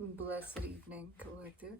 Blessed evening, collective.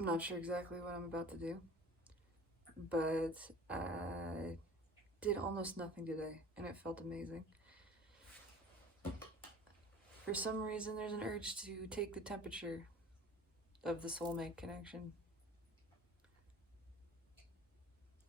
I'm not sure exactly what I'm about to do, but I did almost nothing today, and it felt amazing. For some reason, there's an urge to take the temperature of the soulmate connection.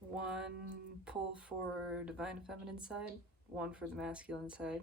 One pull for divine feminine side, one for the masculine side.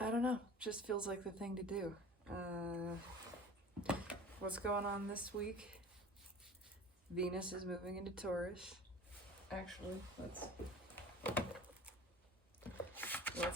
I don't know, just feels like the thing to do. What's going on this week? Venus is moving into Taurus. Actually, let's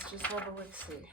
just have a look-see.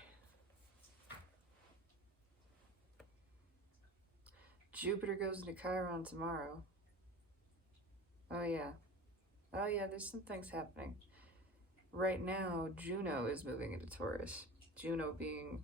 Jupiter goes into Chiron tomorrow. Oh yeah, there's some things happening. Right now, Juno is moving into Taurus. Juno being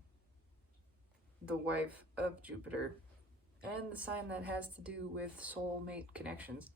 the wife of Jupiter, and the sign that has to do with soulmate connections.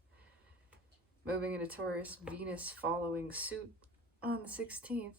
Moving into Taurus, Venus following suit on the 16th.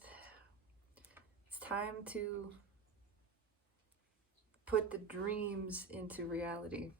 It's time to put the dreams into reality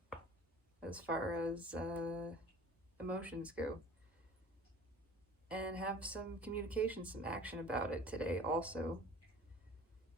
as far as emotions go. And have some communication, some action about it today also.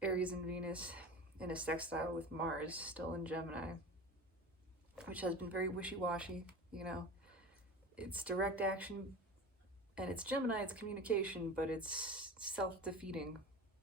Aries and Venus in a sextile with Mars, still in Gemini, which has been very wishy-washy, you know. It's direct action, and it's Gemini, it's communication, but it's self-defeating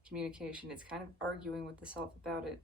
communication. It's kind of arguing with the self about it.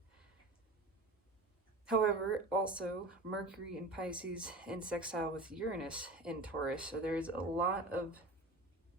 However, also Mercury in Pisces in sextile with Uranus in Taurus, so there's a lot of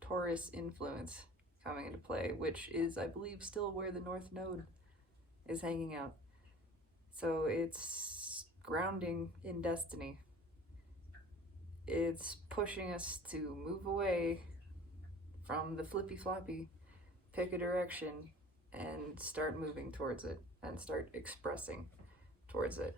Taurus influence coming into play, which is, I believe, still where the North Node is hanging out. So it's grounding in destiny. It's pushing us to move away from the flippy-floppy, pick a direction, and start moving towards it, and start expressing towards it.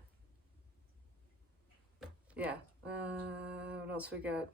Yeah, what else we got?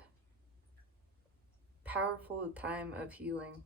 Powerful time of healing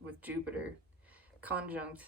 with Jupiter, conjunct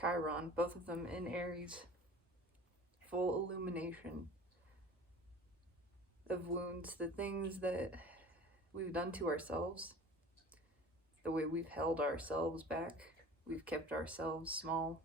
Chiron, both of them in Aries. Full illumination of wounds, the things that we've done to ourselves, the way we've held ourselves back, we've kept ourselves small,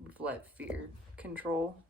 we've let fear control,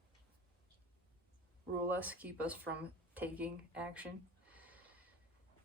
rule us, keep us from taking action.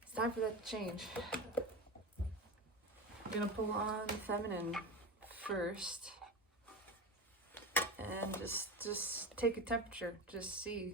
It's time for that to change. I'm gonna pull on the feminine first and just take a temperature, just see.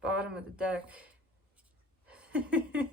Bottom of the deck. The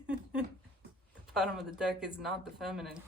bottom of the deck is not the feminine.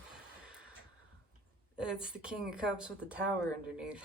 It's the King of Cups with the Tower underneath.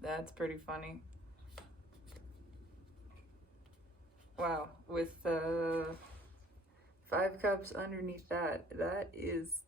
That's pretty funny. Wow, with 5 cups underneath that is,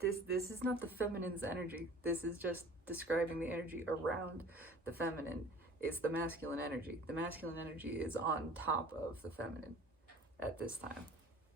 this is not the feminine's energy. This is just describing the energy around the feminine. It's the masculine energy. The masculine energy is on top of the feminine at this time.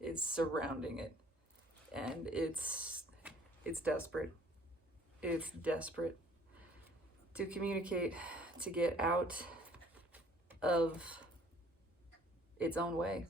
It's surrounding it. And it's desperate. It's desperate to communicate, to get out of its own way,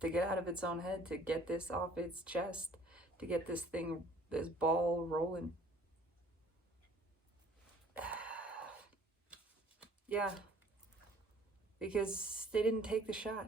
to get out of its own head, to get this off its chest, to get this ball rolling. Yeah, because they didn't take the shot.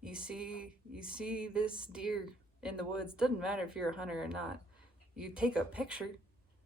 You see this deer in the woods, doesn't matter if you're a hunter or not. You take a picture,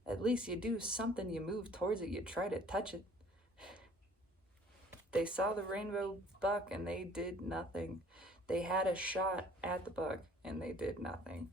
at least you do something, you move towards it, you try to touch it. They saw the rainbow buck and they did nothing. They had a shot at the buck and they did nothing.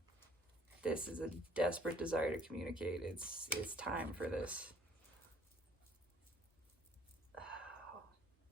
This is a desperate desire to communicate. It's time for this.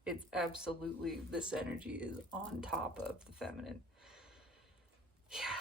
It's absolutely, this energy is on top of the feminine. Yeah.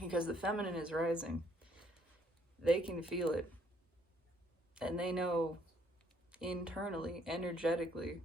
Because the feminine is rising. They can feel it. And they know internally, energetically,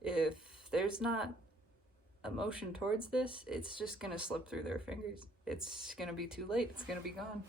if there's not emotion towards this, it's just gonna slip through their fingers. It's gonna be too late. It's gonna be gone.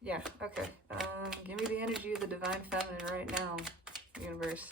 Yeah, okay. Give me the energy of the divine feminine right now, universe.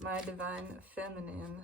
My divine feminine.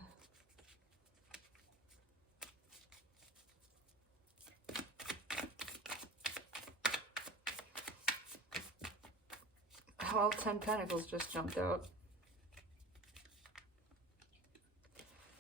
All 10 Pentacles just jumped out.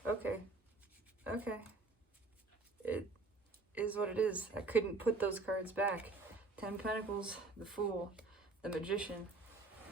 Okay. Okay. It is what it is. I couldn't put those cards back. 10 Pentacles, the Fool, the Magician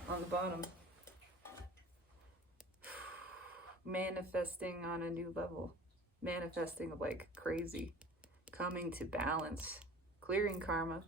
on the bottom. Manifesting on a new level. Manifesting like crazy. Coming to balance. Clearing karma.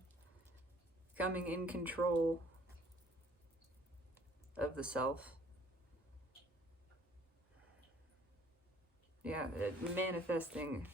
Coming in control of the self. Yeah, manifesting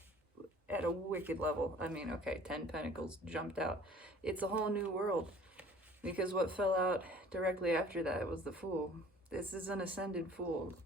at a wicked level. I mean, okay, 10 Pentacles jumped out. It's a whole new world. Because what fell out directly after that was the Fool. This is an ascended Fool.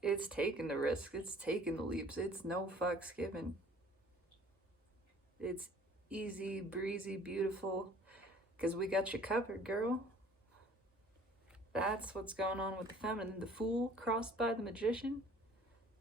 It's taking the risk. It's taking the leaps. It's no fucks given. It's easy, breezy, beautiful. Because we got you covered, girl. That's what's going on with the feminine. The Fool crossed by the Magician.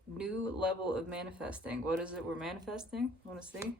New level of manifesting. What is it we're manifesting? Want to see?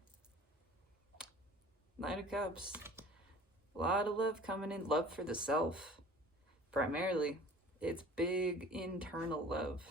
Knight of Cups. A lot of love coming in. Love for the self. Primarily. It's big internal love.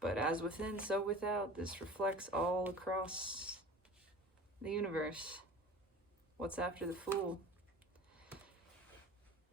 But as within, so without. This reflects all across the universe. What's after the Fool?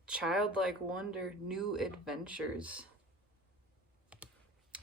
Childlike wonder, new adventures.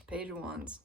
Page of Wands.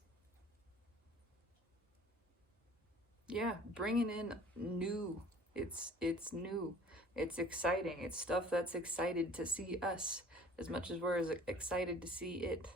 Yeah, bringing in new. It's new. It's exciting. It's stuff that's excited to see us as much as we're excited to see it.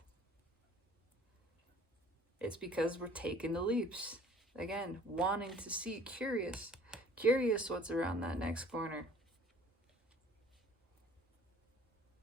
It's because we're taking the leaps. Again, wanting to see, curious. Curious what's around that next corner.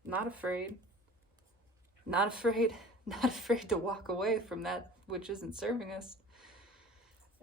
Not afraid. Not afraid. Not afraid to walk away from that which isn't serving us.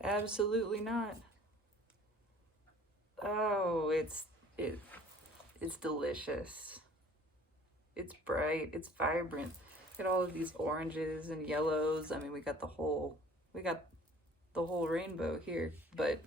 Absolutely not. Oh, it's delicious. It's bright. It's vibrant. Look at all of these oranges and yellows. I mean, we got the whole rainbow here. But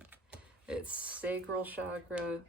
it's sacral chakra.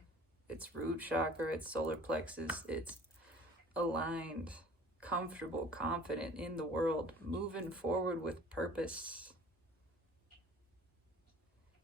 It's root chakra. It's solar plexus. It's aligned, comfortable, confident in the world, moving forward with purpose.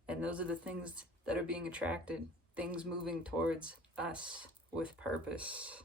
And those are the things that are being attracted, things moving towards us with purpose.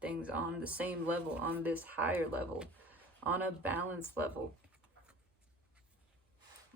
Things on the same level, on this higher level, on a balanced level.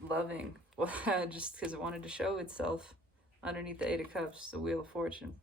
Loving, well, just because it wanted to show itself underneath the Eight of Cups, the Wheel of Fortune.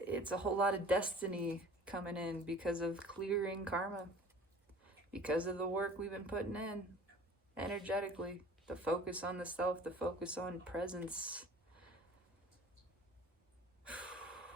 It's a whole lot of destiny coming in because of clearing karma. Because of the work we've been putting in energetically. The focus on the self, the focus on presence.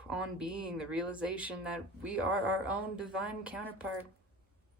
On being, the realization that we are our own divine counterpart.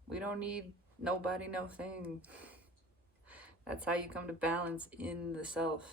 We don't need nobody, no thing. That's how you come to balance in the self.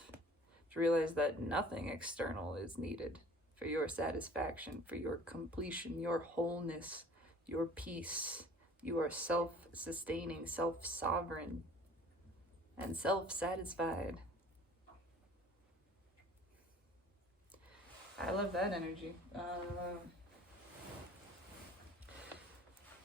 To realize that nothing external is needed for your satisfaction, for your completion, your wholeness, your peace. You are self-sustaining, self-sovereign, and self-satisfied. I love that energy.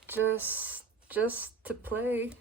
Just to play,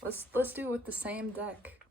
let's do it with the same deck.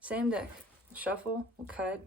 Same deck. Shuffle, we'll cut,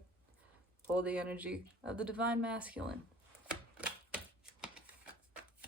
hold the energy of the divine masculine.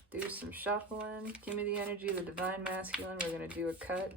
Do some shuffling. Give me the energy of the divine masculine. We're gonna do a cut.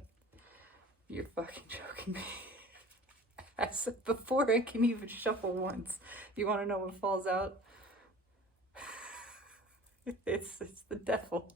You're fucking joking me. I said before I can even shuffle once. You want to know what falls out? It's the devil.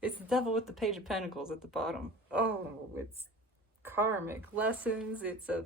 It's the devil with the Page of Pentacles at the bottom. Oh, it's karmic lessons. It's a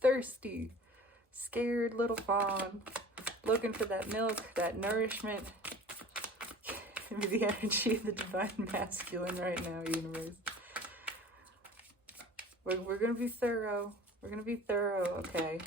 thirsty Scared little fawn. Looking for that milk, that nourishment. Give me the energy of the divine masculine right now, universe. We're going to be thorough. We're going to be thorough. Okay.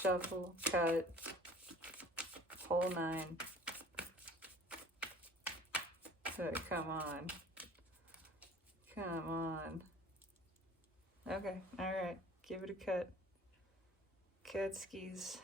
Shuffle, cut, whole 9. Come on. Come on. Okay, alright. Give it a cut. Cut skis.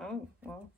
Oh, well.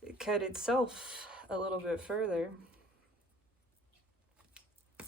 It cut itself a little bit further.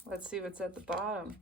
Let's see what's at the bottom.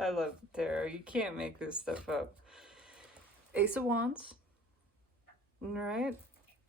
I love the tarot. You can't make this stuff up. Ace of Wands. Alright.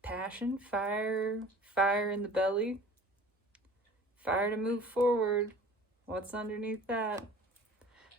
Passion, fire, fire in the belly. Fire to move forward. What's underneath that?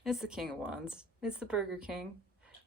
It's the King of Wands. It's the Burger King.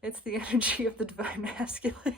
It's the energy of the divine masculine.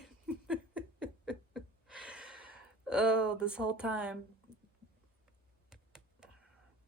Oh, this whole time.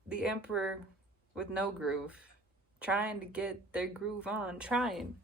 The Emperor with no groove. Trying to get their groove on. Trying.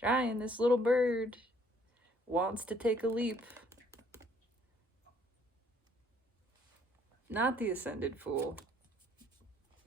This little bird wants to take a leap. Not the Ascended Fool.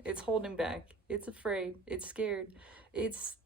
It's holding back. It's afraid. It's scared. It's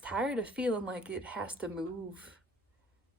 tired of feeling like it has to move.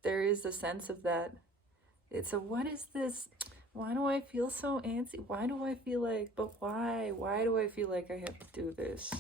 There is a sense of that. It's a, what is this? Why do I feel so antsy? Why do I feel like, but why? Why do I feel like I have to do this?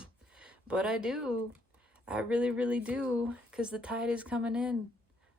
But I do. I really, really do. Because the tide is coming in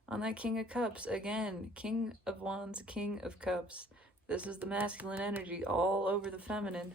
on that King of Cups. Again, King of Wands, King of Cups. This is the masculine energy all over the feminine.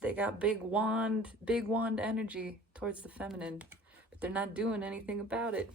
They got big wand energy towards the feminine. But they're not doing anything about it.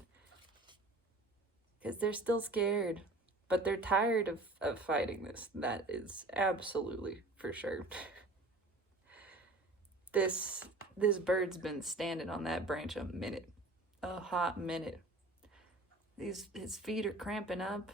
Because they're still scared. But they're tired of fighting this. That is absolutely for sure. This bird's been standing on that branch a minute. A hot minute. His feet are cramping up.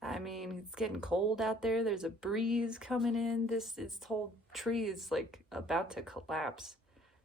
I mean, it's getting cold out there. There's a breeze coming in. This whole tree is like about to collapse.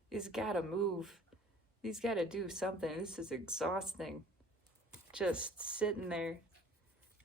He's got to move. He's got to do something. This is exhausting. Just sitting there.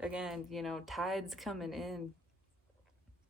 Again, you know, tide's coming in.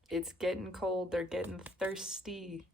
It's getting cold. They're getting thirsty.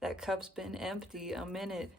That cup's been empty a minute.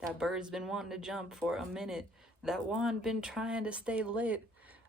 That bird's been wanting to jump for a minute. That wand been trying to stay lit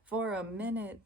for a minute.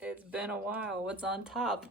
It's been a while. What's on top?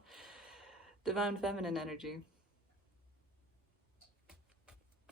Divine feminine energy.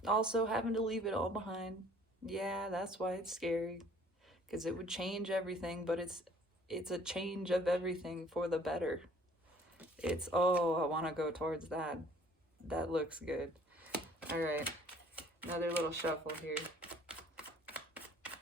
Also having to leave it all behind. Yeah, that's why it's scary. Because it would change everything, but it's a change of everything for the better. It's, oh, I want to go towards that. That looks good. Alright, another little shuffle here.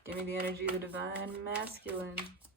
Give me the energy of the divine masculine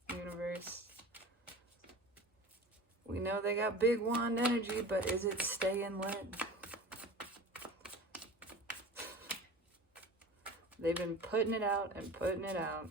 universe. We know they got big wand energy, but is it staying lit? They've been putting it out and putting it out.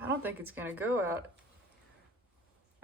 I don't think it's gonna go out.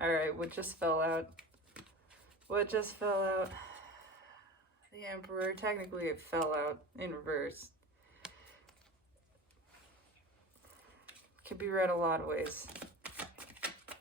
Alright, what just fell out? What just fell out? The Emperor. Technically it fell out in reverse. Could be read a lot of ways.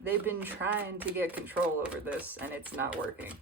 They've been trying to get control over this and it's not working.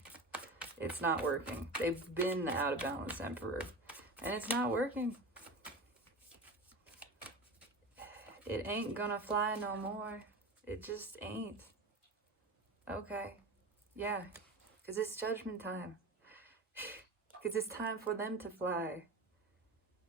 It's not working. They've been the out of balance Emperor and it's not working. It ain't gonna fly no more. It just ain't. Okay. Yeah. Because it's judgment time. Because it's time for them to fly.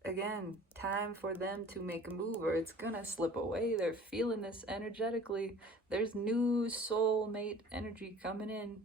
Again, time for them to make a move or it's gonna slip away. They're feeling this energetically. There's new soulmate energy coming in.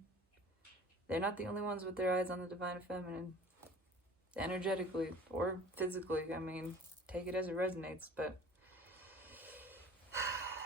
They're not the only ones with their eyes on the divine feminine. Energetically or physically. I mean, take it as it resonates, but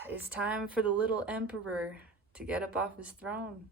it's time for the little Emperor to get up off his throne.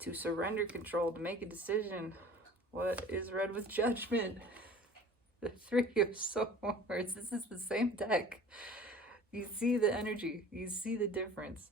To surrender control, to make a decision. What is read with Judgment? The Three of Swords. This is the same deck. You see the energy. You see the difference.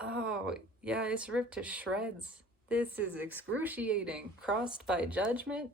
Oh, yeah, it's ripped to shreds. This is excruciating. Crossed by judgment?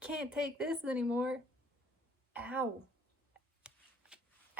Can't take this anymore. Ow.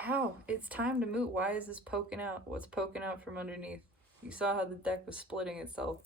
Ow. It's time to move. Why is this poking out? What's poking out from underneath? You saw how the deck was splitting itself.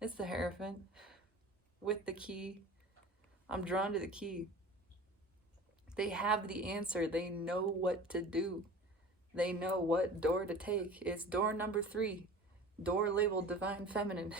It's the Hierophant with the key. I'm drawn to the key. They have the answer. They know what to do. They know what door to take. It's door number 3. Door labeled Divine Feminine.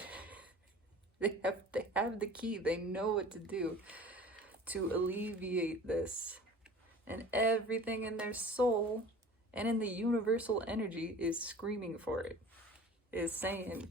They have the key. They know what to do to alleviate this. And everything in their soul and in the universal energy is screaming for it. Is saying,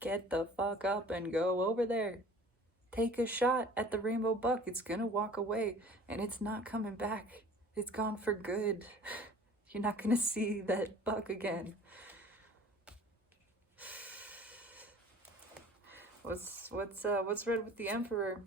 get the fuck up and go over there. Take a shot at the rainbow buck. It's gonna walk away and it's not coming back. It's gone for good. You're not gonna see that buck again. What's red with the Emperor?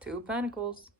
2 of Pentacles.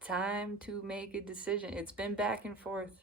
Time to make a decision. It's been back and forth.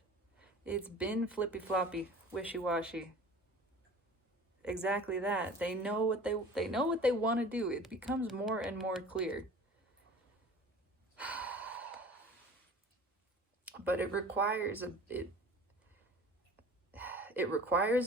It's been flippy floppy, wishy washy. Exactly that. They know what they want to do. It becomes more and more clear. But it requires a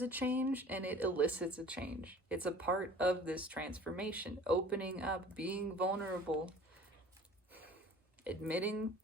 change, and it elicits a change. It's a part of this transformation. Opening up, being vulnerable, admitting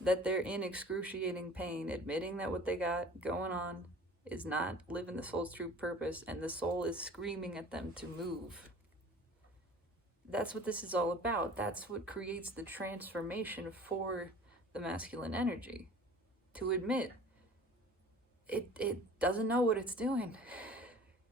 that they're in excruciating pain, admitting that what they got going on is not living the soul's true purpose, and the soul is screaming at them to move. That's what this is all about. That's what creates the transformation for the masculine energy. To admit it doesn't know what it's doing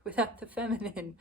without the feminine.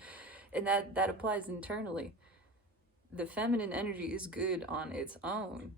And that applies internally. The feminine energy is good on its own.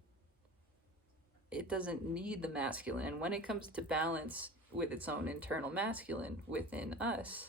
It doesn't need the masculine. And when it comes to balance with its own internal masculine within us,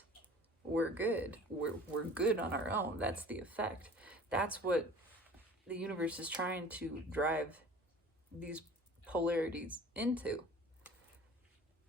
we're good. We're good on our own. That's the effect. That's what the universe is trying to drive these polarities into.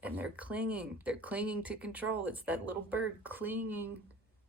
And they're clinging to control. It's that little bird clinging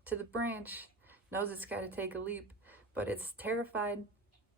to the branch, knows it's got to take a leap, but it's terrified.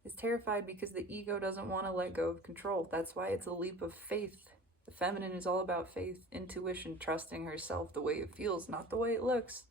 It's terrified because the ego doesn't want to let go of control. That's why it's a leap of faith. The feminine is all about faith, intuition, trusting herself the way it feels, not the way it looks.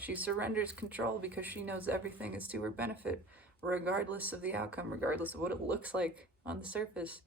She surrenders control because she knows everything is to her benefit, regardless of the outcome, regardless of what it looks like on the surface.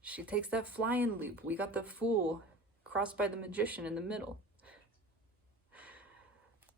She takes that flying leap. We got the Fool crossed by the Magician in the middle.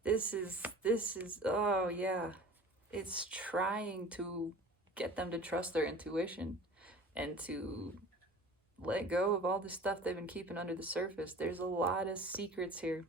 This is, oh yeah. It's trying to get them to trust their intuition and to let go of all the stuff they've been keeping under the surface. There's a lot of secrets here.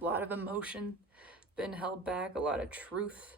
A lot of emotion been held back, a lot of truth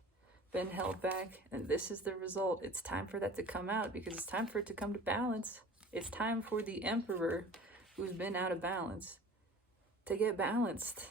been held back, and this is the result. It's time for that to come out because it's time for it to come to balance. It's time for the Emperor, who's been out of balance, to get balanced.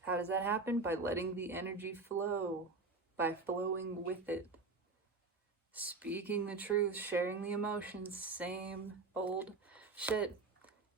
How does that happen? By letting the energy flow, by flowing with it. Speaking the truth, sharing the emotions, same old shit.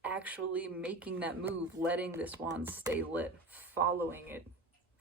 Actually making that move, letting this wand stay lit, following it,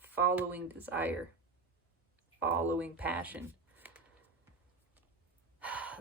following desire, following passion,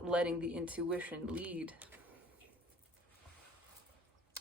letting the intuition lead.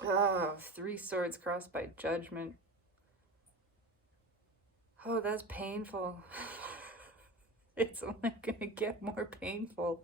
3 swords crossed by judgment. Oh, that's painful. It's only gonna get more painful.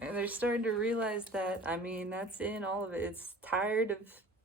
And they're starting to realize that, I mean, that's in all of it. It's tired of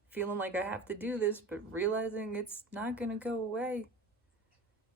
feeling like I have to do this, but realizing it's not gonna go away.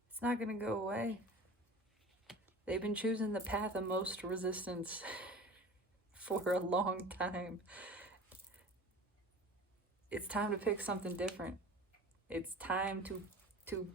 It's not gonna go away. They've been choosing the path of most resistance for a long time. It's time to pick something different. It's time to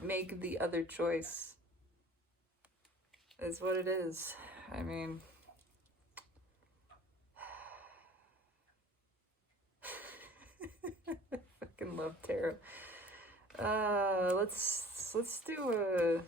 make the other choice. Is what it is. I mean, I fucking love tarot. Let's do a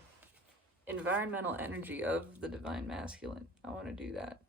environmental energy of the divine masculine. I want to do that.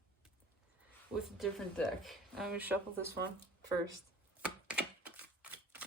with a different deck. I'm gonna shuffle this one first.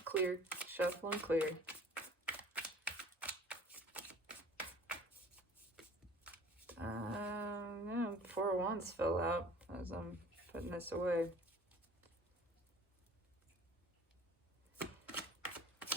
Clear, shuffle and clear. Yeah, Four of Wands fell out as I'm putting this away.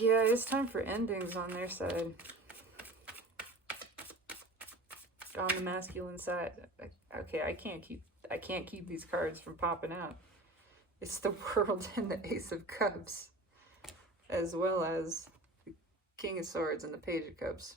Yeah, it's time for endings on their side. On the masculine side. Okay, I can't keep these cards from popping out. It's the World and the Ace of Cups, as well as the King of Swords and the Page of Cups.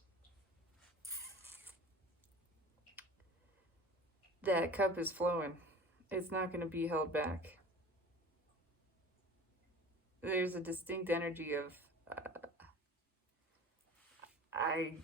That cup is flowing. It's not going to be held back. There's a distinct energy of,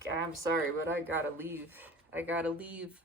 I'm sorry, but I gotta leave. I gotta leave.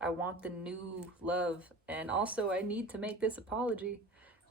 I want the new love. And also, I need to make this apology.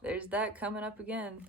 There's that coming up again.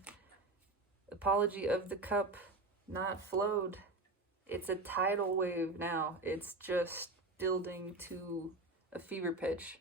Apology of the cup not flowed. It's a tidal wave now. It's just building to a fever pitch.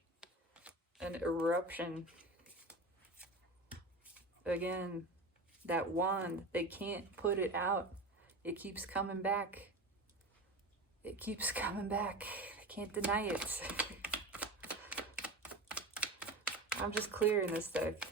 An eruption. Again, that wand, they can't put it out. It keeps coming back. It keeps coming back. I can't deny it. I'm just clearing this deck.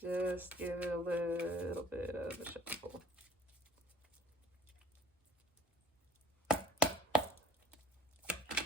Just give it a little bit of a shuffle.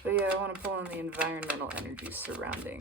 But yeah, I want to pull on the environmental energy surrounding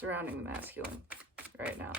the masculine right now.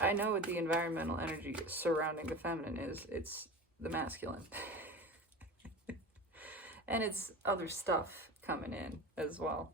I know what the environmental energy surrounding the feminine is. It's the masculine. And it's other stuff coming in as well.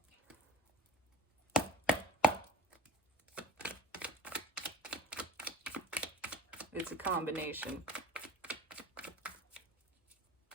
It's a combination.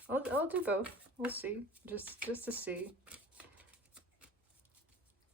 I'll do both. We'll see. Just to see.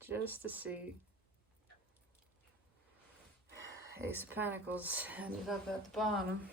Just to see. Ace of Pentacles ended up at the bottom.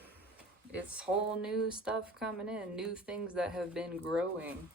It's whole new stuff coming in. New things that have been growing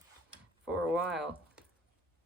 for a while.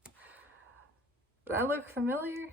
Does that look familiar?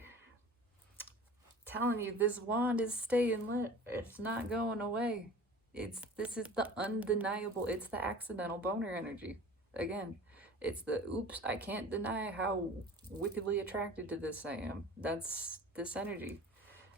Telling you, this wand is staying lit. It's not going away. This is the undeniable. It's the accidental boner energy. Again, it's the oops, I can't deny how wickedly attracted to this I am. That's this energy.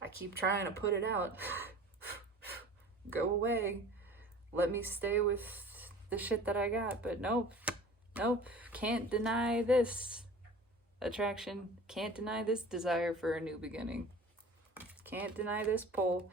I keep trying to put it out. Go away. Let me stay with the shit that I got. But nope. Nope. Can't deny this attraction. Can't deny this desire for a new beginning. Can't deny this pull.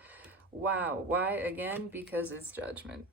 Wow. Why again? Because it's judgment.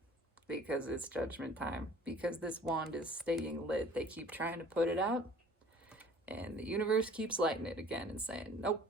Because it's judgment time. Because this wand is staying lit. They keep trying to put it out. And the universe keeps lighting it again and saying, nope.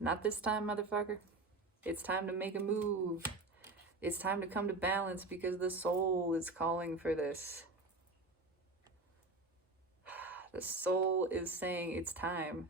Not this time, motherfucker. It's time to make a move. It's time to come to balance because the soul is calling for this. The soul is saying it's time.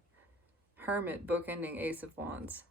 Hermit, bookending Ace of Wands.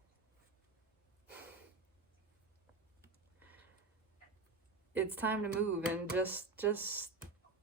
It's time to move, and just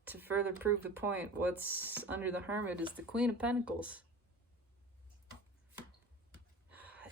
to further prove the point, what's under the Hermit is the Queen of Pentacles.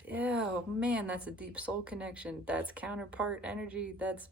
Yeah, oh man, that's a deep soul connection. That's counterpart energy. That's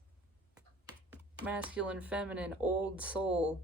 masculine, feminine, old soul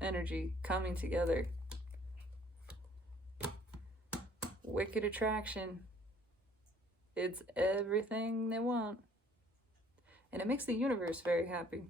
energy coming together. Wicked attraction. It's everything they want. And it makes the universe very happy.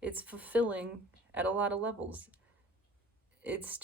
It's fulfilling at a lot of levels. It's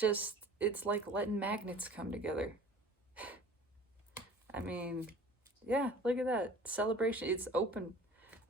like letting magnets come together. I mean, yeah, look at that. Celebration. It's open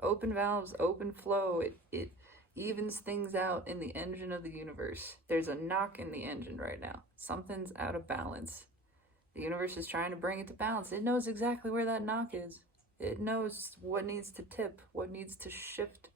valves, open flow. It evens things out in the engine of the universe. There's a knock in the engine right now. Something's out of balance. The universe is trying to bring it to balance. It knows exactly where that knock is. It knows what needs to tip, what needs to shift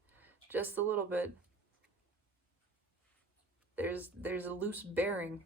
just a little bit. There's a loose bearing,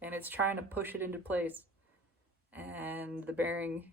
and it's trying to push it into place. And the bearing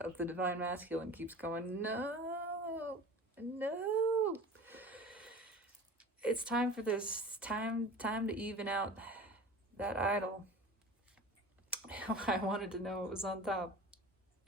of the divine masculine keeps going, no, no. It's time for this. It's time to even out that idol. I wanted to know what was on top.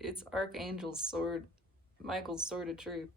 It's Archangel's sword, Michael's sword of truth.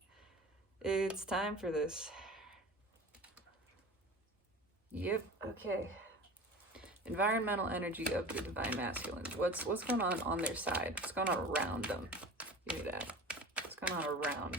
It's time for this. Yep, okay. Environmental energy of the divine masculines. What's going on their side? What's going on around them? Give me that. What's going on around?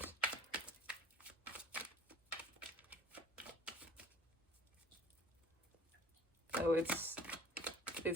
Oh, it's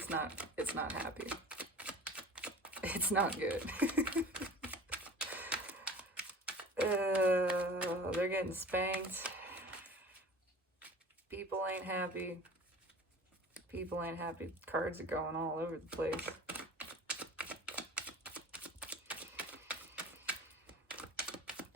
not happy. It's not good. They're getting spanked. People ain't happy. People ain't happy. Cards are going all over the place.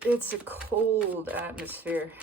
It's a cold atmosphere.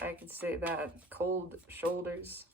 I could say that. Cold shoulders.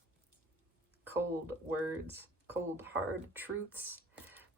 Cold words. Cold hard truths.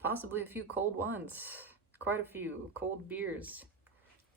Possibly a few cold ones. Quite a few. Cold beers.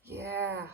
Yeah.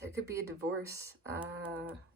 There could be a divorce,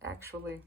actually.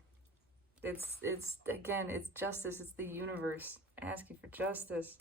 It's again, it's justice. It's the universe asking for justice.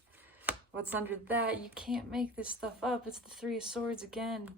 What's under that? You can't make this stuff up. It's the Three of Swords again.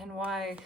And why?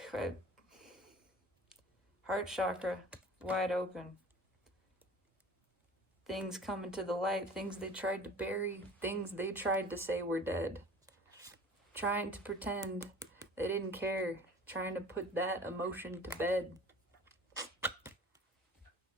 Heart chakra, wide open. Things coming to the light. Things they tried to bury. Things they tried to say were dead. Trying to pretend they didn't care. Trying to put that emotion to bed.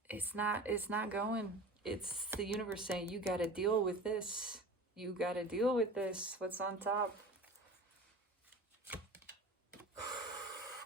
It's not going. It's the universe saying, you gotta deal with this. You gotta deal with this. What's on top?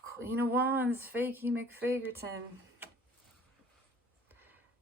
Queen of Wands, Fakey McFagerton.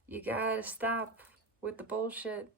You gotta stop with the bullshit.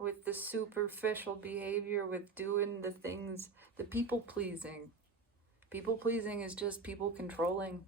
With the superficial behavior, with doing the things, the people pleasing. People pleasing is just people controlling.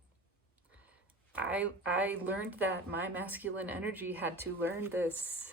I learned that. My masculine energy had to learn this.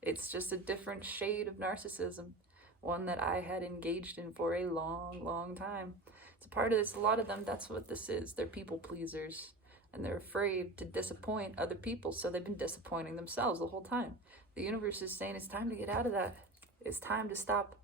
It's just a different shade of narcissism. One that I had engaged in for a long, long time. It's a part of this. A lot of them, that's what this is. They're people pleasers. And they're afraid to disappoint other people. So they've been disappointing themselves the whole time. The universe is saying it's time to get out of that. It's time to stop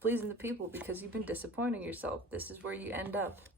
pleasing the people because you've been disappointing yourself. This is where you end up.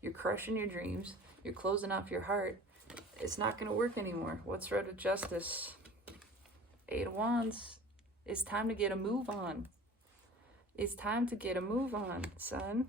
You're crushing your dreams. You're closing off your heart. It's not going to work anymore. What's Road to Justice? Eight of Wands. It's time to get a move on. It's time to get a move on, son.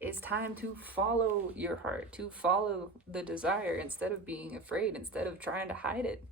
It's time to follow your heart, to follow the desire instead of being afraid, instead of trying to hide it,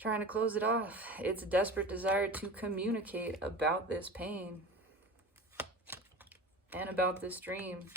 trying to close it off. It's a desperate desire to communicate about this pain and about this dream,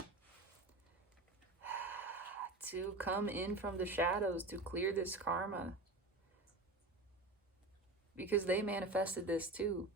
to come in from the shadows, to clear this karma, because they manifested this too.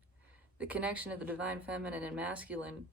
The connection of the divine feminine and masculine,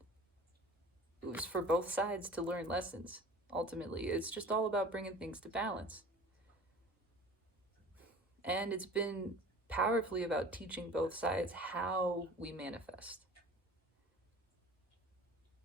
it was for both sides to learn lessons. Ultimately, it's just all about bringing things to balance. And it's been powerfully about teaching both sides how we manifest.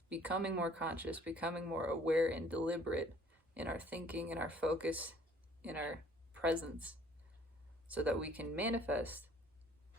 Becoming more conscious, becoming more aware and deliberate in our thinking, in our focus, in our presence, so that we can manifest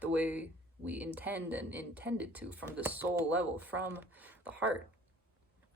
the way we intend and intended to, from the soul level, from the heart.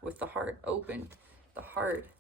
With the heart open, the heart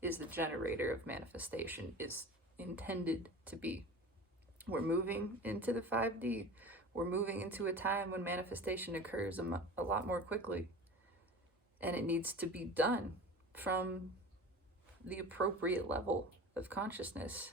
is the generator of manifestation, is intended to be. We're moving into the 5D. We're moving into a time when manifestation occurs a lot more quickly. And it needs to be done from the appropriate level of consciousness,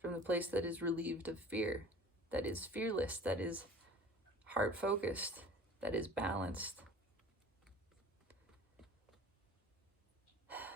from the place that is relieved of fear, that is fearless, that is heart-focused, that is balanced.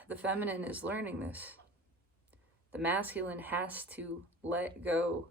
The feminine is learning this. The masculine has to let go.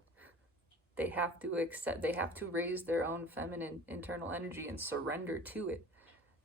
They have to accept, they have to raise their own feminine internal energy and surrender to it.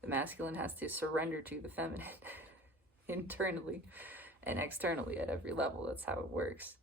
The masculine has to surrender to the feminine internally and externally at every level. That's how it works.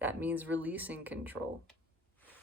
That means releasing control.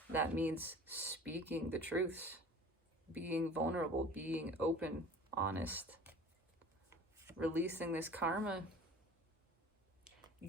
That means speaking the truth. being vulnerable, being open, honest, releasing this karma,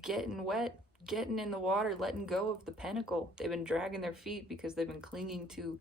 getting wet, getting in the water, letting go of the pinnacle. They've been dragging their feet because they've been clinging to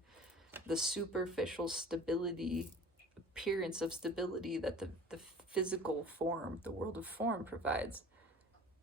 the superficial stability, appearance of stability that the physical form, the world of form provides.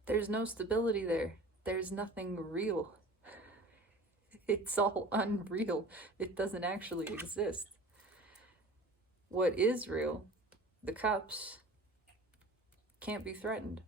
There's no stability there. There's nothing real. It's all unreal. It doesn't actually exist. What is real, the cups, can't be threatened.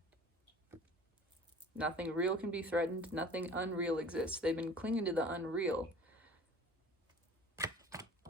Nothing real can be threatened. Nothing unreal exists. They've been clinging to the unreal.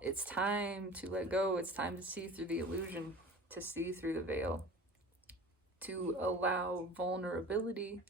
It's time to let go. It's time to see through the illusion, to see through the veil, to allow vulnerability,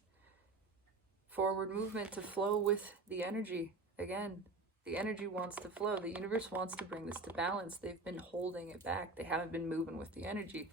forward movement to flow with the energy. Again, the energy wants to flow. The universe wants to bring this to balance. They've been holding it back. They haven't been moving with the energy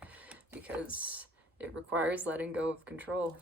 because it requires letting go of control.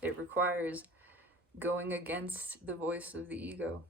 It requires going against the voice of the ego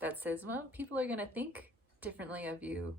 that says, well, people are going to think differently of you,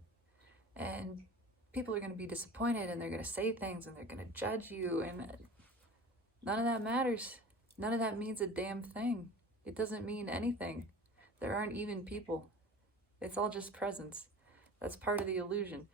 and people are going to be disappointed, and they're going to say things, and they're going to judge you, and none of that matters. None of that means a damn thing. It doesn't mean anything. There aren't even people. It's all just presence. That's part of the illusion.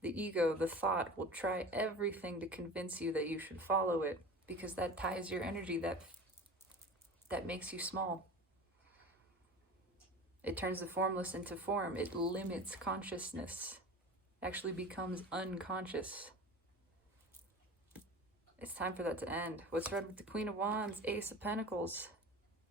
The ego, the thought, will try everything to convince you that you should follow it, because that ties your energy, that makes you small. It turns the formless into form. It limits consciousness. Actually becomes unconscious. It's time for that to end. What's read with the Queen of Wands, Ace of Pentacles?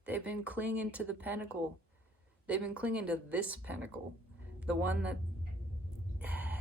They've been clinging to the pinnacle. They've been clinging to this pinnacle. The one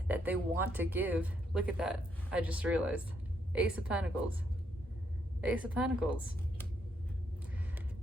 that they want to give. Look at that. I just realized. Ace of Pentacles. Ace of Pentacles.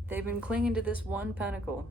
They've been clinging to this one pinnacle.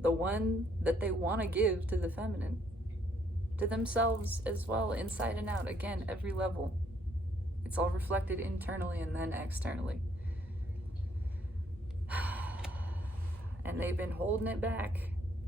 The one that they want to give to the feminine. To themselves as well, inside and out. Again, every level. It's all reflected internally and then externally. And they've been holding it back.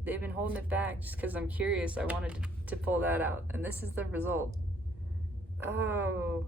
They've been holding it back just because I'm curious. I wanted to pull that out. And this is the result. Oh,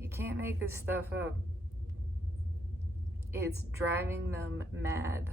you can't make this stuff up. It's driving them mad.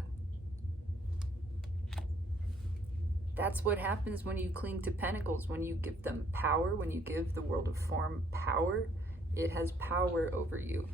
That's what happens when you cling to pentacles, when you give them power, when you give the world of form power, it has power over you.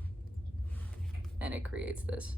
And it creates this.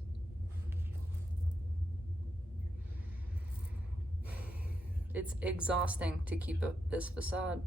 It's exhausting to keep up this facade.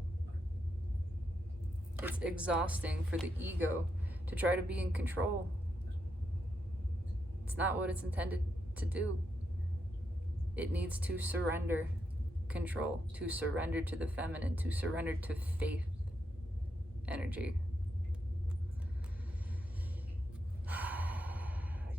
It's exhausting for the ego to try to be in control. It's not what it's intended to do. It needs to surrender control, to surrender to the feminine, to surrender to faith energy.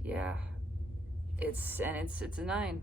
Yeah, it's a 9.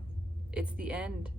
It's the end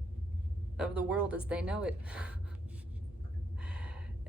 of the world as they know it.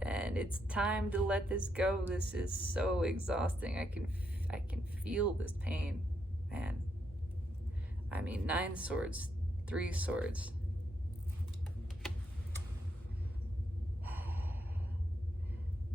And it's time to let this go. This is so exhausting. I can feel this pain, man. I mean, 9 swords, 3 swords.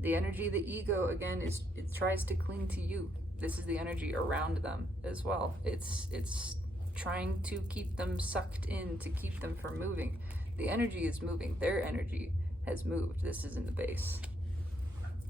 The energy, the ego, again, it tries to cling to you. This is the energy around them as well. It's trying to keep them sucked in, to keep them from moving. The energy is moving. Their energy has moved. This isn't the base.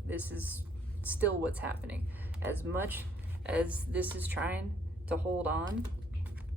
This is still what's happening. As much as this is trying to hold on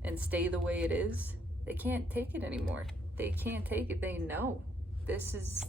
and stay the way it is, they can't take it anymore. They can't take it. They know.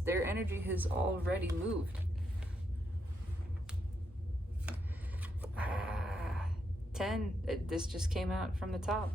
Their energy has already moved. 10, this just came out from the top.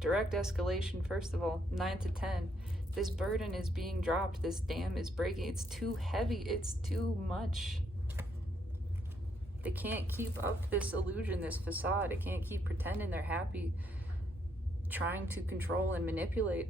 Direct escalation, first of all. 9 to 10. This burden is being dropped. This dam is breaking. It's too heavy. It's too much. They can't keep up this illusion, this facade. They can't keep pretending they're happy, trying to control and manipulate.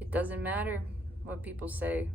It doesn't matter what people say.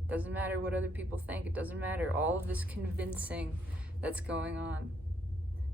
It doesn't matter what other people think. It doesn't matter all of this convincing that's going on.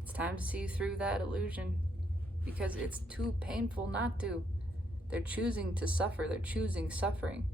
It's time to see through that illusion, because it's too painful not to. They're choosing to suffer. They're choosing suffering.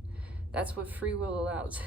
That's what free will allows.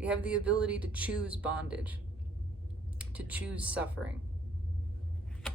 You have the ability to choose bondage, to choose suffering.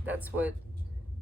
That's what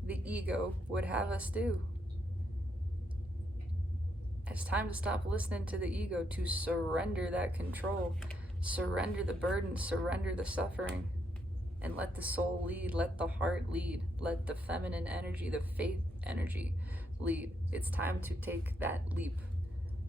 the ego would have us do. It's time to stop listening to the ego, to surrender that control, surrender the burden, surrender the suffering, and let the soul lead, let the heart lead, let the feminine energy, the faith energy lead. It's time to take that leap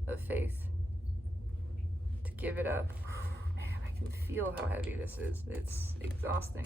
of faith, to give it up. Man, I can feel how heavy this is. It's exhausting.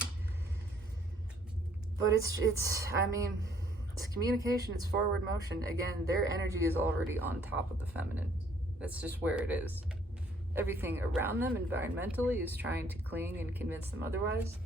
But it's communication, it's forward motion. Again, their energy is already on top of the feminine. That's just where it is. Everything around them environmentally is trying to cling and convince them otherwise.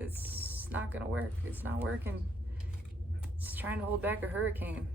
It's not gonna work. It's not working. It's trying to hold back a hurricane.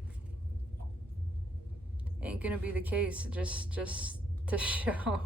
Ain't gonna be the case. Just to show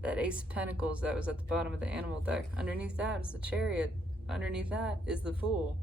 that Ace of Pentacles that was at the bottom of the animal deck. Underneath that is the Chariot. Underneath that is the Fool.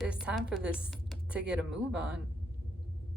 It's time for this to get a move on.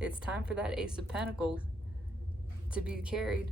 It's time for that Ace of Pentacles to be carried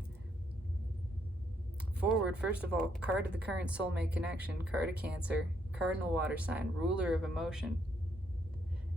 forward. First of all, card of the current soulmate connection, card of Cancer, cardinal water sign, ruler of emotion.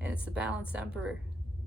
And it's the balanced emperor.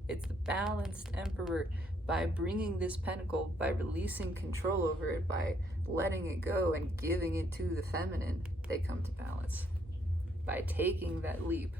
It's the balanced emperor. By bringing this pentacle, by releasing control over it, by letting it go and giving it to the feminine, they come to balance. By taking that leap.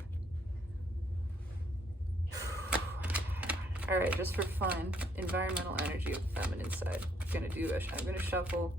All right, just for fun, environmental energy of the feminine side. I'm gonna shuffle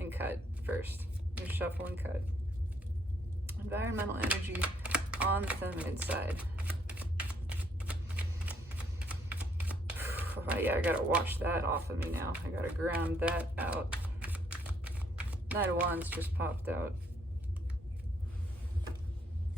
and cut first. I'm gonna shuffle and cut. Environmental energy on the feminine side. Oh, yeah, I gotta wash that off of me now. I gotta ground that out. Knight of Wands just popped out.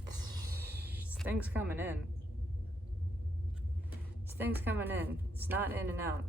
This thing's coming in. Things coming in. It's not in and out.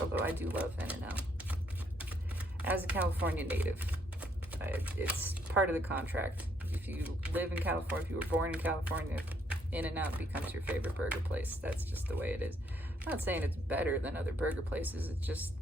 Although I do love in and out. As a California native, it's part of the contract. If you live in California, if you were born in California, in and out becomes your favorite burger place. That's just the way it is. I'm not saying it's better than other burger places. It's just,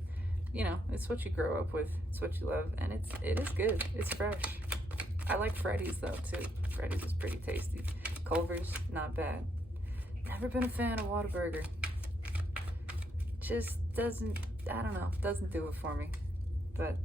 it's what you grow up with. It's what you love. And it is good. It's fresh. I like Freddy's though too. Freddy's is pretty tasty. Culver's, not bad. Never been a fan of Whataburger. Just doesn't do it for me. But,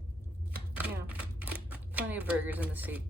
plenty of burgers in the sea.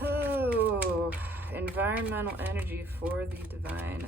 Oh, environmental energy for the divine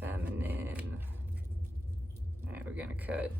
feminine. All right, we're gonna cut.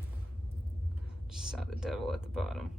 Just saw the devil at the bottom.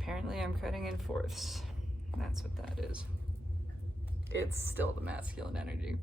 Apparently I'm cutting in fourths. That's what that is. It's still the masculine energy.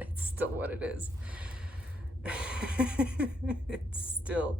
It's still what it is. It's still.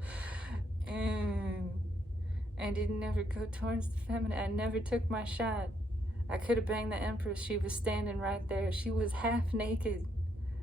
I didn't ever go towards the feminine. I never took my shot. I could have banged the Empress. She was standing right there. She was half naked.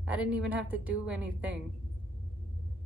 I didn't even have to do anything.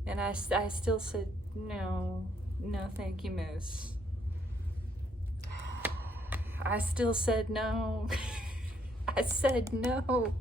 And I still said, no, thank you, miss. I still said no. I said no.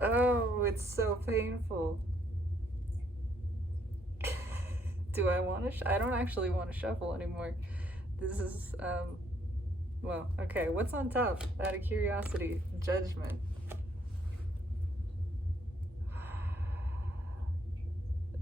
Oh, it's so painful. Do I want to? I don't actually want to shuffle anymore. This is, well, okay. What's on top? Out of curiosity, Judgment.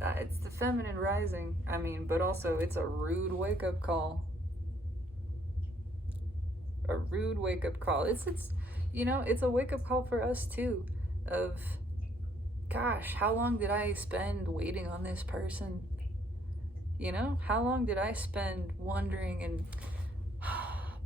It's the feminine rising. But also it's a rude wake-up call. A rude wake-up call. It's a wake-up call for us too, of gosh, how long did I spend waiting on this person? How long did I spend wondering and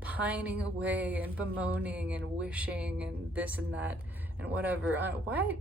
pining away and bemoaning and wishing and this and that and whatever? Why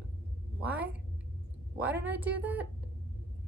did I do that?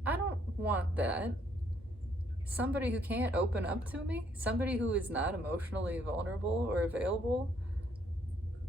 I don't want that. Somebody who can't open up to me, somebody who is not emotionally vulnerable or available,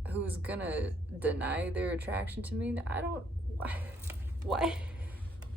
who's gonna deny their attraction to me.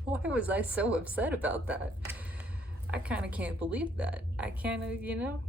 Why was I so upset about that? I kind of can't believe that. I kind of,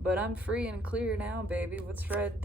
But I'm free and clear now, baby. What's red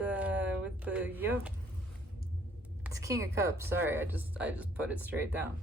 with the, yep. It's King of Cups. Sorry, I just put it straight down.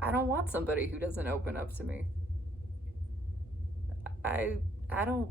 I don't want somebody who doesn't open up to me. I don't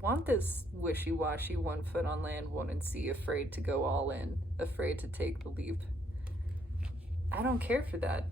want this wishy-washy, 1 foot on land, 1 in sea, afraid to go all in, afraid to take the leap. I don't care for that.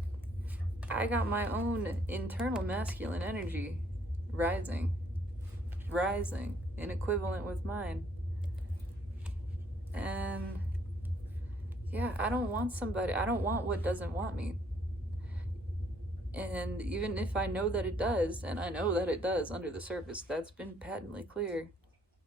I got my own internal masculine energy rising in equivalent with mine. And yeah, I don't want what doesn't want me. And even if I know that it does, and I know that it does under the surface, that's been patently clear.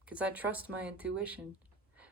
Because I trust my intuition.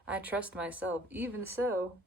I trust myself. Even so,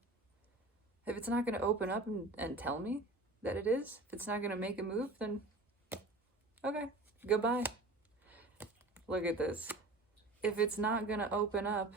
if it's not going to open up and tell me that it is, if it's not going to make a move, then okay, goodbye. Look at this. If it's not going to open up,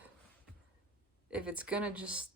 if it's going to just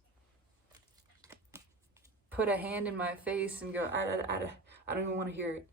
put a hand in my face and go, I don't even want to hear it.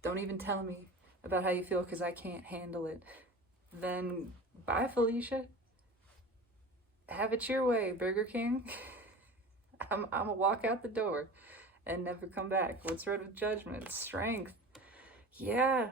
Don't even tell me about how you feel because I can't handle it. Then bye, Felicia. Have it your way, Burger King. I'm gonna walk out the door and never come back. What's red with Judgment? Strength. Yeah.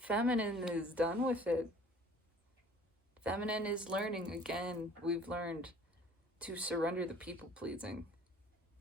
Feminine is done with it. Feminine is learning again. We've learned to surrender the people-pleasing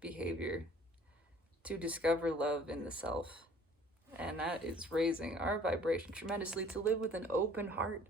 behavior, to discover love in the self. And that is raising our vibration tremendously, to live with an open heart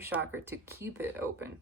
chakra, to keep it open.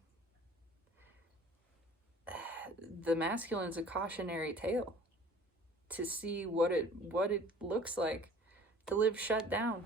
The masculine's a cautionary tale, to see what it looks like to live shut down,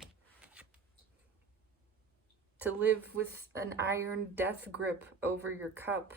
to live with an iron death grip over your cup.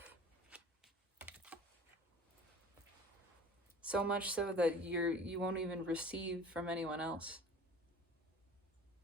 So much so that you won't even receive from anyone else.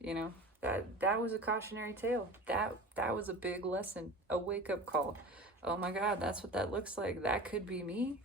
That was a cautionary tale. That was a big lesson, a wake-up call. Oh my God, that's what that looks like. That could be me.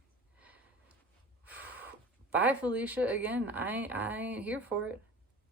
Bye, Felicia. Again, I ain't here for it.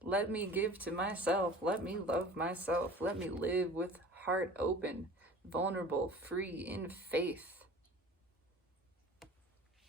Let me give to myself. Let me love myself. Let me live with heart open, vulnerable, free, in faith.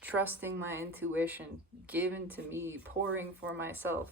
Trusting my intuition, given to me, pouring for myself.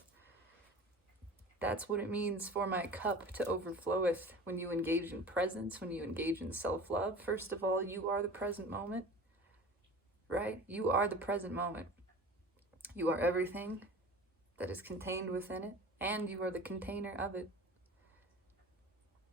That's what it means for my cup to overfloweth. When you engage in presence, when you engage in self-love, first of all, you are the present moment, right? You are the present moment. You are everything that is contained within it, and you are the container of it.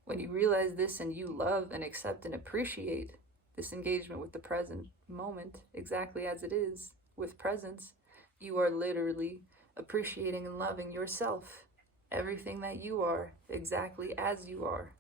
When you realize this and you love and accept and appreciate this engagement with the present moment exactly as it is, with presence, you are literally appreciating and loving yourself. Everything that you are, exactly as you are.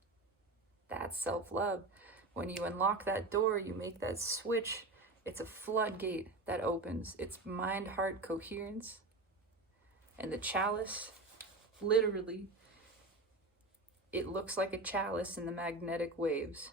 That's self-love. When you unlock that door, you make that switch, it's a floodgate that opens. It's mind-heart coherence. And the chalice, literally, it looks like a chalice in the magnetic waves.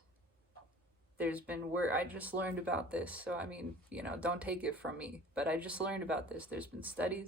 There's been I just learned about this, so I mean, don't take it from me, but I just learned about this. There's been studies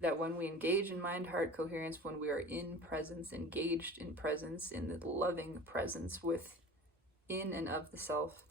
that when we engage in mind-heart coherence, when we are in presence, engaged in presence, in the loving presence within and of the self,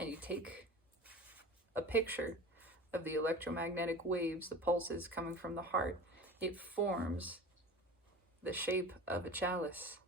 and you take a picture of the electromagnetic waves, the pulses coming from the heart, it forms the shape of a chalice,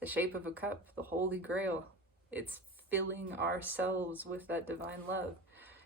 the shape of a cup, the Holy Grail. It's filling ourselves with that divine love.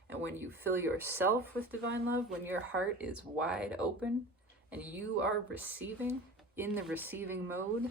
And when you fill yourself with divine love, when your heart is wide open and you are receiving, in the receiving mode,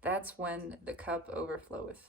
that's when the cup overfloweth.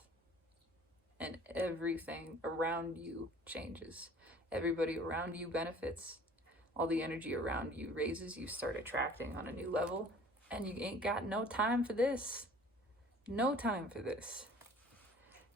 And everything around you changes. Everybody around you benefits. All the energy around you raises. You start attracting on a new level. And you ain't got no time for this. No time for this.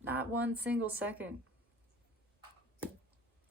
Not one single second.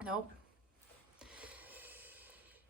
Nope.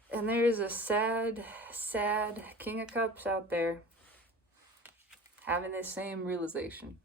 And there's a sad, sad King of Cups out there having this same realization,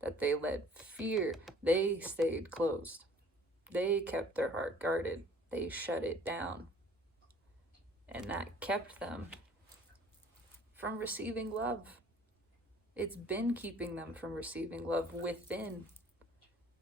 that they let fear, they stayed closed. They kept their heart guarded. They shut it down. And that kept them from receiving love. It's been keeping them from receiving love within.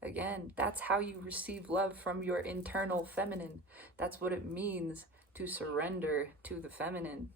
Again, that's how you receive love, from your internal feminine. That's what it means to surrender to the feminine,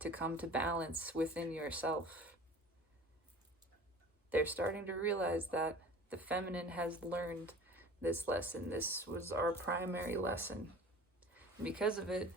to come to balance within yourself. They're starting to realize that the feminine has learned this lesson. This was our primary lesson. And because of it,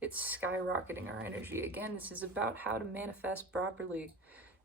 it's skyrocketing our energy. Again, this is about how to manifest properly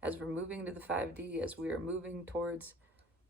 as we're moving to the 5D, as we are moving towards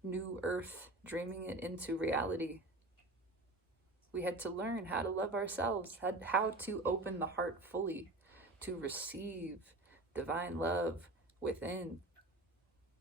new earth, dreaming it into reality. We had to learn how to love ourselves, how to open the heart fully to receive divine love within,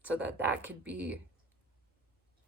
so that that could be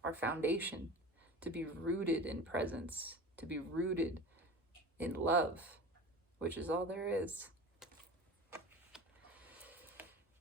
our foundation, to be rooted in presence, to be rooted in love, which is all there is.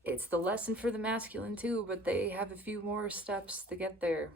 It's the lesson for the masculine too, but they have a few more steps to get there.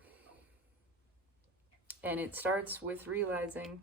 And it starts with realizing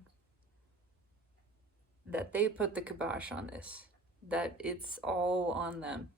that they put the kibosh on this, that it's all on them.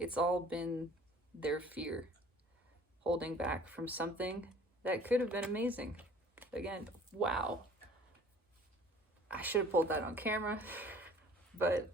It's all been their fear holding back from something that could have been amazing. Again, wow. I should have pulled that on camera, but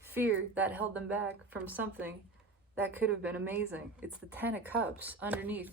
fear that held them back from something that could have been amazing. It's the 10 of Cups underneath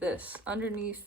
this, underneath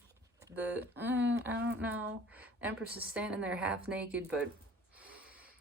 the, I don't know. Empress is standing there half naked, but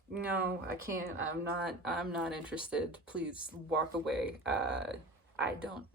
no, I can't. I'm not interested. Please walk away. I don't.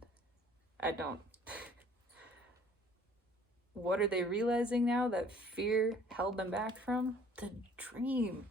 What are they realizing now that fear held them back from? The dream.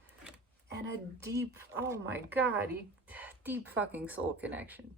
And a deep, oh my God, deep fucking soul connection.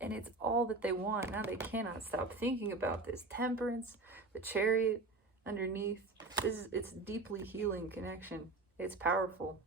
And it's all that they want. Now they cannot stop thinking about this. Temperance, the Chariot underneath. It's deeply healing connection. It's powerful.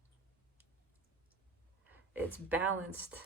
It's balanced.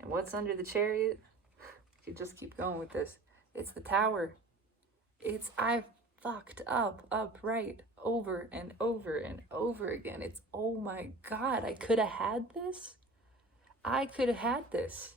And what's under the Chariot? You just keep going with this. It's the Tower. It's I fucked up upright over and over and over again. It's, oh my God, I could have had this. I could have had this.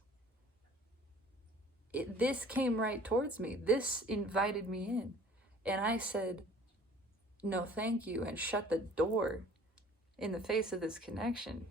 This came right towards me. This invited me in. And I said, no, thank you, and shut the door in the face of this connection.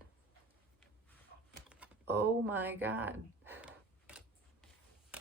Oh my God.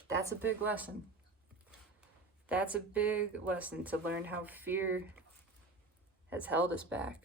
That's a big lesson. That's a big lesson, to learn how fear has held us back.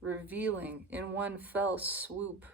Revealing in one fell swoop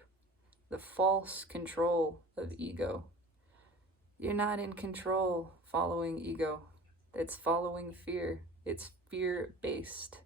the false control of ego. You're not in control following ego. It's following fear. It's fear-based.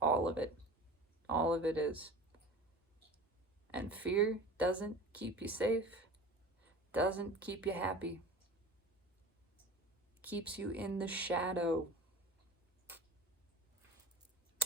All of it. All of it is. And fear doesn't keep you safe, doesn't keep you happy. Keeps you in the shadow.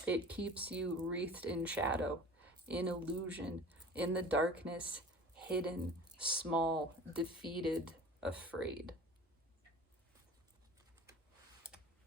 It keeps you wreathed in shadow, in illusion, in the darkness, hidden, small, defeated, afraid.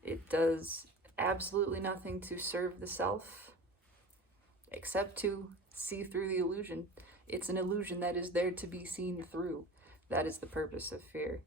It does absolutely nothing to serve the self, except to see through the illusion. It's an illusion that is there to be seen through. That is the purpose of fear.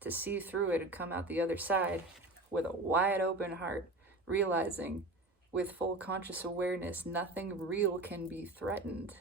To see through it and come out the other side with a wide open heart, realizing with full conscious awareness, nothing real can be threatened.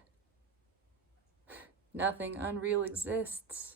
Nothing unreal exists.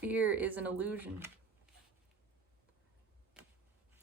Fear is an illusion.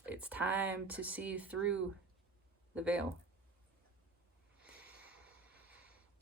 It's time to see through the veil.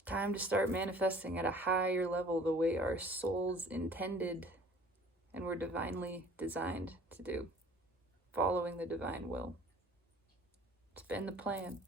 Time to start manifesting at a higher level, the way our souls intended and were divinely designed to do, following the divine will. It's been the plan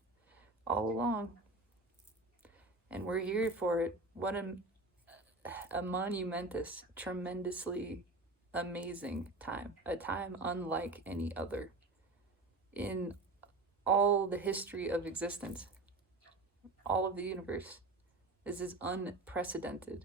all along, and we're here for it. What a monumentous, tremendously amazing time, a time unlike any other in all the history of existence, all of the universe. This is unprecedented.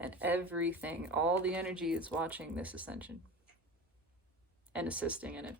And everything, all the energy is watching this ascension. and assisting in it,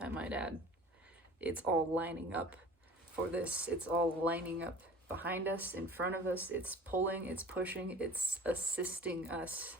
I might add. It's all lining up for this. It's all lining up behind us, in front of us. It's pulling, it's pushing, it's assisting us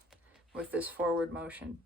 with this forward motion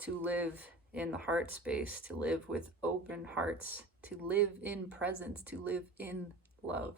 to live in the heart space, to live with open hearts, to live in presence, to live in love.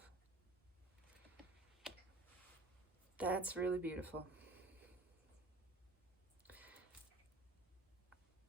That's really beautiful.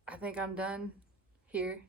I think I'm done here.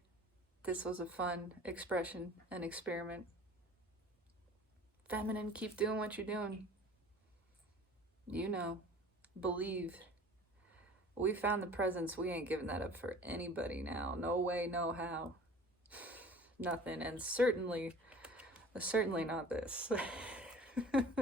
This was a fun expression and experiment. Feminine, keep doing what you're doing. You know, believe. We found the presence. We ain't giving that up for anybody now. No way, no how. Nothing. And certainly not this.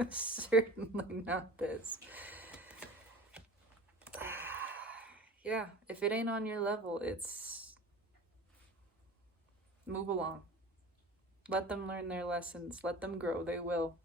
Certainly not this. Yeah, if it ain't on your level, it's move along. Let them learn their lessons. Let them grow. They will.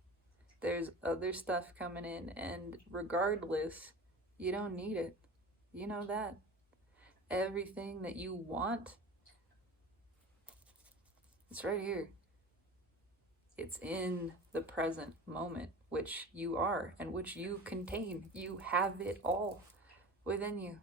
There's other stuff coming in, and regardless, you don't need it. You know that. Everything that you want, it's right here. It's in the present moment, which you are and which you contain. You have it all within you.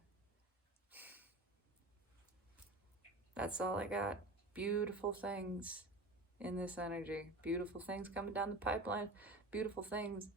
That's all I got. Beautiful things in this energy. Beautiful things coming down the pipeline. Beautiful things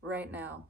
right now.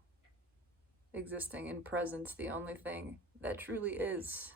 Existing in presence, the only thing that truly is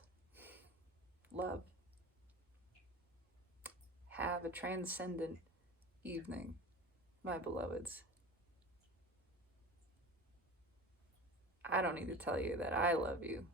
love. Have a transcendent evening, my beloveds. I don't need to tell you that I love you.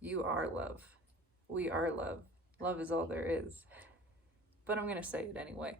You are love. We are love. Love is all there is. But I'm going to say it anyway,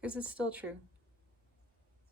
because it's still true.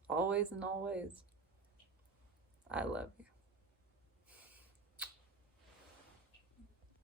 Always and always. I love you.